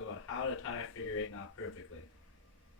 talk about how to tie a figure eight knot perfectly.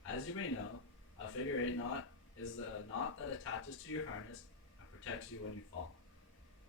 As you may know, a figure eight knot is a knot that attaches to your harness and protects you when you fall.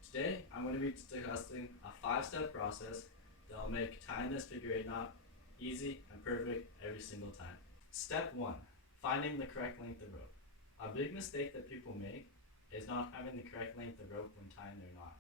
Today, I'm going to be discussing a 5-step process that will make tying this figure eight knot easy and perfect every single time. Step 1. Finding the correct length of rope. A big mistake that people make is not having the correct length of rope when tying their knot.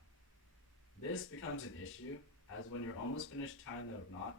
This becomes an issue as when you're almost finished tying the knot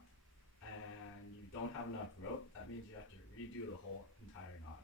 and you don't have enough rope, that means you have to redo the whole entire knot.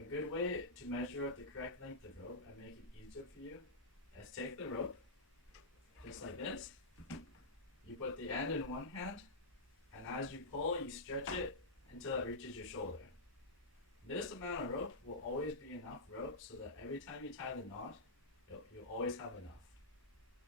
A good way to measure out the correct length of rope and make it easier for you is take the rope, just like this. You put the end in one hand, and as you pull, you stretch it until it reaches your shoulder. This amount of rope will always be enough rope so that every time you tie the knot, you'll always have enough.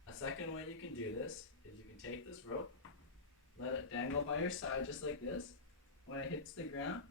A second way you can do this is you can take this rope, let it dangle by your side just like this. When it hits the ground,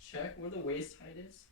check where the waist height is,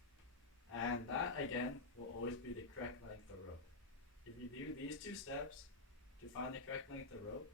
and that again will always be the correct length of rope. If you do these 2 steps to find the correct length of rope,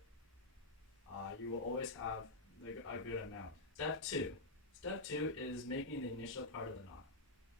you will always have a good amount. Step 2. Step 2 is making the initial part of the knot.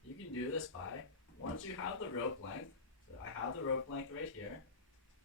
You can do this by, once you have the rope length, so I have the rope length right here,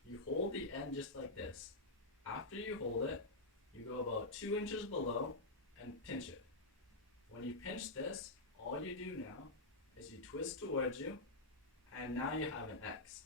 you hold the end just like this. After you hold it, you go about 2 inches below and pinch it. When you pinch this, all you do now is you twist towards you, and now you have an X.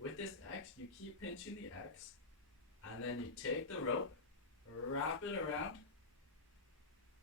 With this X, you keep pinching the X, and then you take the rope, wrap it around,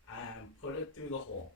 and put it through the hole.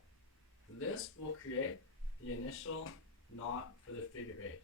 This will create the initial knot for the figure eight.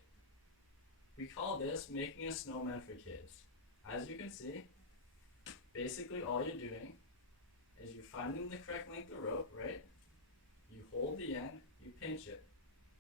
We call this making a snowman for kids. As you can see, basically all you're doing is you're finding the correct length of rope, right? You hold the end, you pinch it,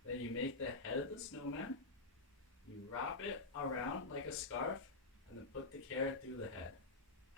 then you make the head of the snowman, you wrap it around like a scarf, and then put the carrot through the head.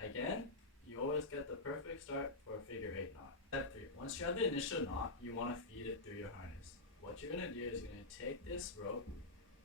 Again, you always get the perfect start for a figure eight knot. Step 3. Once you have the initial knot, you want to feed it through your harness. What you're going to do is you're going to take this rope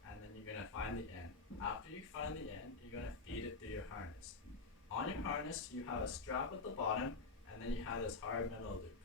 and then you're going to find the end. After you find the end, you're going to feed it through your harness. On your harness, you have a strap at the bottom and then you have this hard metal loop.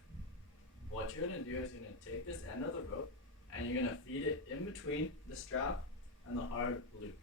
What you're going to do is you're going to take this end of the rope and you're going to feed it in between the strap and the hard loop.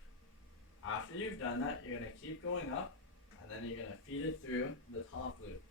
After you've done that, you're going to keep going up and then you're going to feed it through the top loop.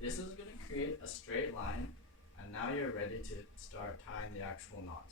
This is going to create a straight line, and now you're ready to start tying the actual knot.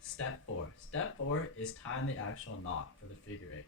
Step 4. Step 4 is tying the actual knot for the figure eight.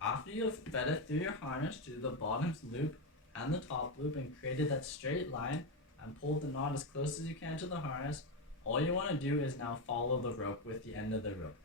After you've fed it through your harness to the bottom loop and the top loop and created that straight line and pulled the knot as close as you can to the harness, all you want to do is now follow the rope with the end of the rope.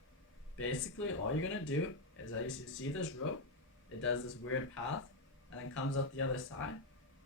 Basically, all you're going to do is that you see this rope, it does this weird path and then comes up the other side.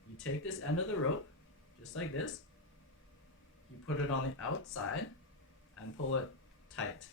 You take this end of the rope, just like this, you put it on the outside and pull it tight.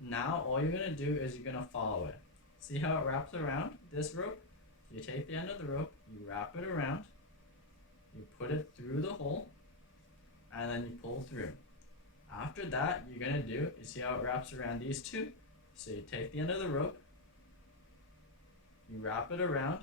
Now all you're going to do is you're going to follow it. See how it wraps around this rope? You take the end of the rope, you wrap it around, you put it through the hole, and then you pull through. After that, you're going to do, you see how it wraps around these two? So you take the end of the rope, you wrap it around,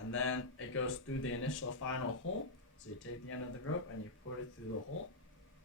and then it goes through the initial final hole. So you take the end of the rope and you put it through the hole.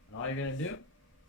And all you're going to do,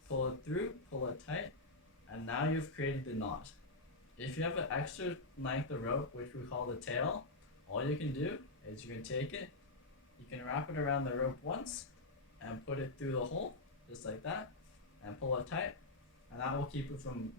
pull it through, pull it tight, and now you've created the knot. If you have an extra length of rope, which we call the tail, all you can do is you can take it, you can wrap it around the rope once, and put it through the hole, just like that, and pull it tight, and that will keep it from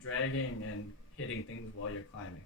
dragging and hitting things while you're climbing.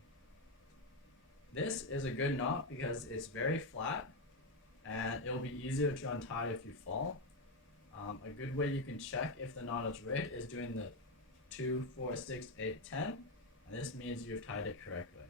This is a good knot because it's very flat and it'll be easier to untie if you fall. A good way you can check if the knot is right is doing the 2, 4, 6, 8, 10, and this means you've tied it correctly.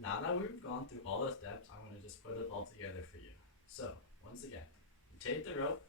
Now that we've gone through all the steps, I'm going to just put it all together for you. So, once again, you take the rope,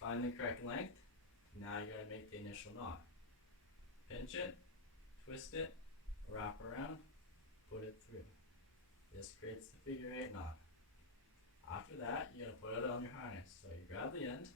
find the correct length, now you got to make the initial knot. Pinch it, twist it, wrap around, put it through. This creates the figure eight knot. After that, you're going to put it on your harness. So you grab the end,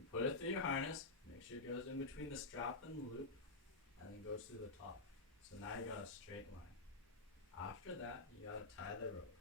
you put it through your harness, make sure it goes in between the strap and the loop, and then goes through the top. So now you got a straight line. After that, you got to tie the rope.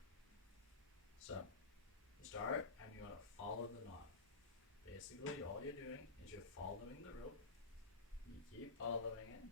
basically all you're doing is you're following the rope. You keep following it,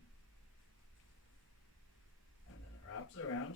and then it wraps around,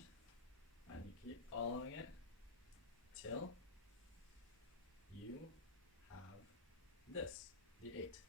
and you keep following it till you have this, the 8.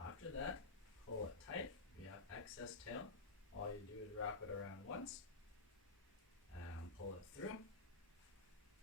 After that, pull it tight. We have excess tail. All you do is wrap it around once and pull it through.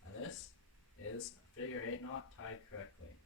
And this is a figure 8 knot tied correctly.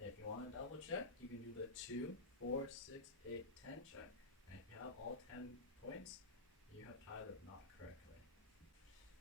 If you want to double check, you can do the 2, 4, 6, 8, 10 check. And if you have all 10 points, you have tied the knot correctly.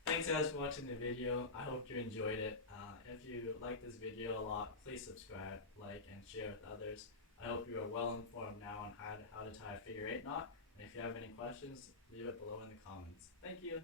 Thanks guys for watching the video. I hope you enjoyed it. If you like this video a lot, please subscribe, like, and share with others. I hope you are well informed now on how to tie a figure 8 knot. And if you have any questions, leave it below in the comments. Thank you.